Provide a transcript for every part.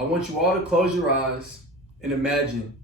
I want you all to close your eyes and imagine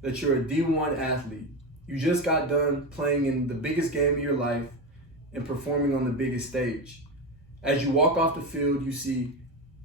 that you're a D1 athlete. You just got done playing in the biggest game of your life and performing on the biggest stage. As you walk off the field, you see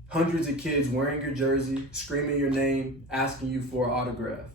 hundreds of kids wearing your jersey, screaming your name, asking you for an autograph.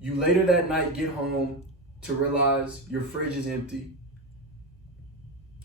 You later that night get home to realize your fridge is empty.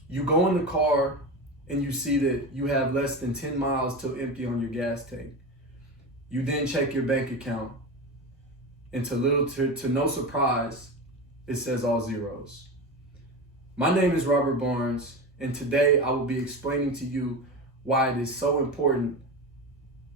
You go in the car and you see that you have less than 10 miles till empty on your gas tank. You then check your bank account, and to no surprise, it says all zeros. My name is Robert Barnes, and today I will be explaining to you why it is so important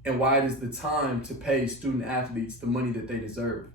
and why it is the time to pay student athletes the money that they deserve.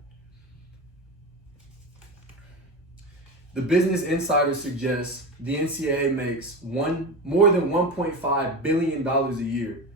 The Business Insider suggests the NCAA makes more than $1.5 billion a year.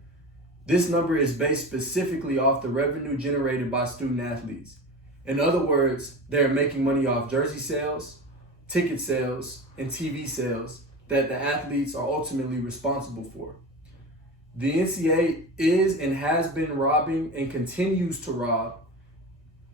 This number is based specifically off the revenue generated by student athletes. In other words, they're making money off jersey sales, ticket sales, and TV sales that the athletes are ultimately responsible for. The NCAA is and has been robbing and continues to rob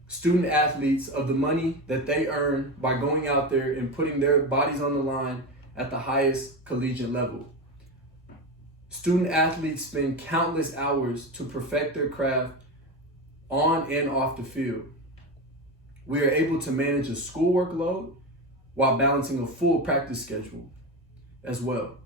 student athletes of the money that they earn by going out there and putting their bodies on the line at the highest collegiate level. Student athletes spend countless hours to perfect their craft on and off the field. We are able to manage a school workload while balancing a full practice schedule as well.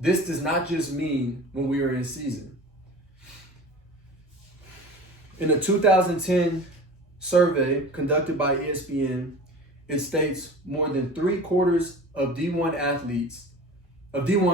This does not just mean when we are in season. In a 2010 survey conducted by ESPN, it states more than 3/4 of D1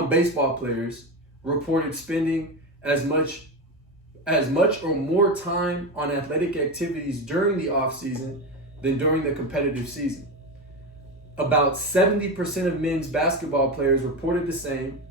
baseball players reported spending as much or more time on athletic activities during the off-season than during the competitive season. About 70% of men's basketball players reported the same,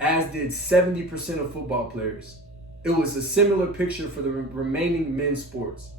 as did 70% of football players. It was a similar picture for the remaining men's sports.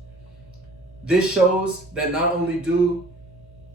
This shows that not only do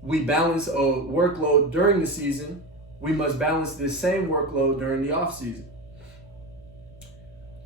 we balance a workload during the season, we must balance this same workload during the off-season.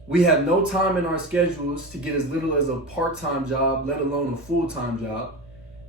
We have no time in our schedules to get as little as a part-time job, let alone a full-time job,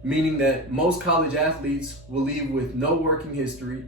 meaning that most college athletes will leave with no working history,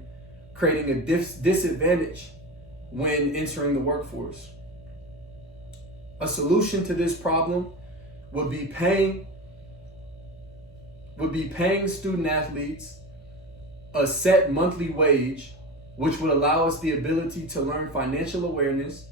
creating a disadvantage when entering the workforce. A solution to this problem would be paying student athletes a set monthly wage, which would allow us the ability to learn financial awareness.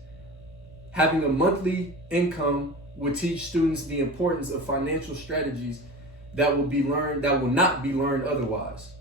Having a monthly income would teach students the importance of financial strategies that will not be learned otherwise.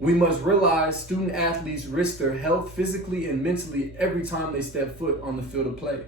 We must realize student athletes risk their health physically and mentally every time they step foot on the field of play.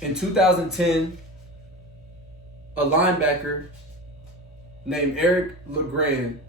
In 2010, a linebacker named Eric LeGrand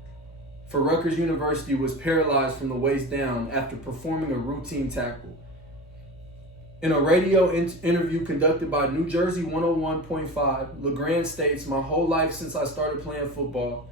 for Rutgers University was paralyzed from the waist down after performing a routine tackle. In a radio interview conducted by New Jersey 101.5, LeGrand states, "My whole life since I started playing football,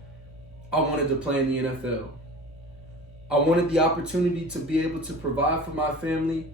I wanted to play in the NFL. I wanted the opportunity to be able to provide for my family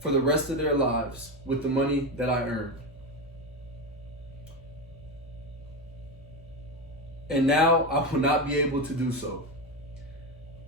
for the rest of their lives with the money that I earned. And now I will not be able to do so."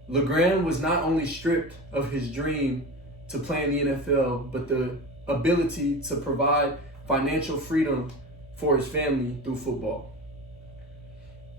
LeGrand was not only stripped of his dream to play in the NFL, but the ability to provide financial freedom for his family through football.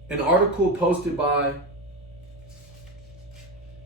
An article posted by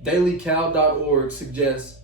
dailycal.org suggests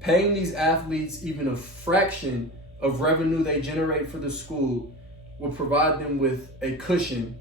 paying these athletes even a fraction of revenue they generate for the school will provide them with a cushion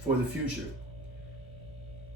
for the future.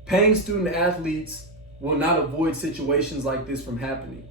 Paying student athletes will not avoid situations like this from happening.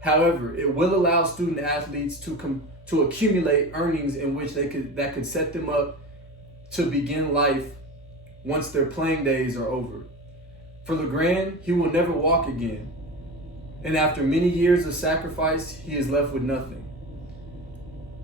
However, it will allow student athletes to accumulate earnings in which that could set them up to begin life once their playing days are over. For LeGrand, he will never walk again. And after many years of sacrifice, he is left with nothing.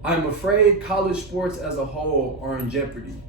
I am afraid college sports as a whole are in jeopardy.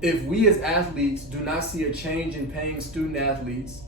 If we as athletes do not see a change in paying student athletes,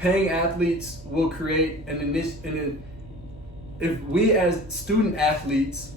paying athletes will create if we as student athletes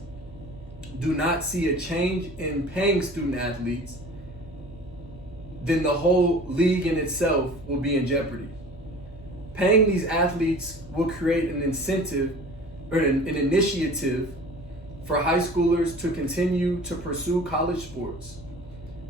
do not see a change in paying student athletes, then the whole league in itself will be in jeopardy. Paying these athletes will create an incentive or an initiative for high schoolers to continue to pursue college sports.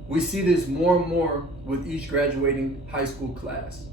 We see this more and more with each graduating high school class.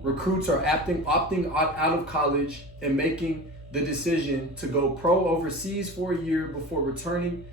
Recruits are opting out of college and making the decision to go pro overseas for a year before returning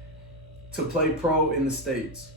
to play pro in the States.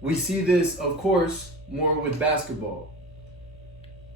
We see this, of course, more with basketball,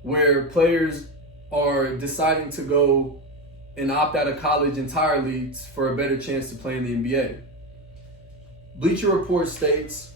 where players are deciding to go and opt out of college entirely for a better chance to play in the NBA. Bleacher Report states,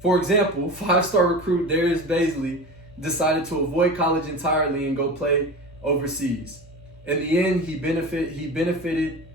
for example, five-star recruit Darius Baisley decided to avoid college entirely and go play overseas. In the end, he benefited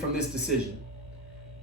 from this decision.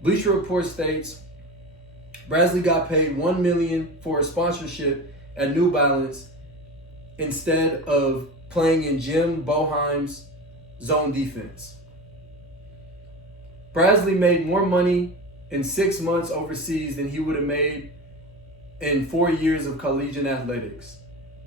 Bleacher Report states, Bradley got paid $1 million for a sponsorship at New Balance instead of playing in Jim Boeheim's zone defense. Bradley made more money in 6 months overseas than he would have made in 4 years of collegiate athletics.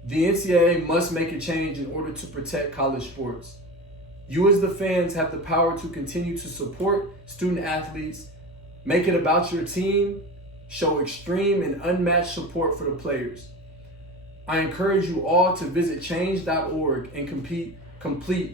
The NCAA must make a change in order to protect college sports. You as the fans have the power to continue to support student athletes, make it about your team, show extreme and unmatched support for the players. I encourage you all to visit change.org and complete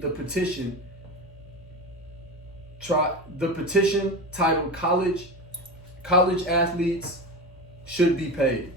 the petition. The petition titled College Athletes Should Be Paid.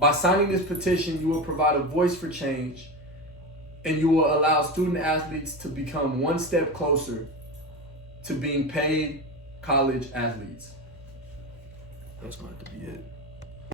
By signing this petition, you will provide a voice for change, and you will allow student athletes to become one step closer to being paid college athletes. That's going to have to be it.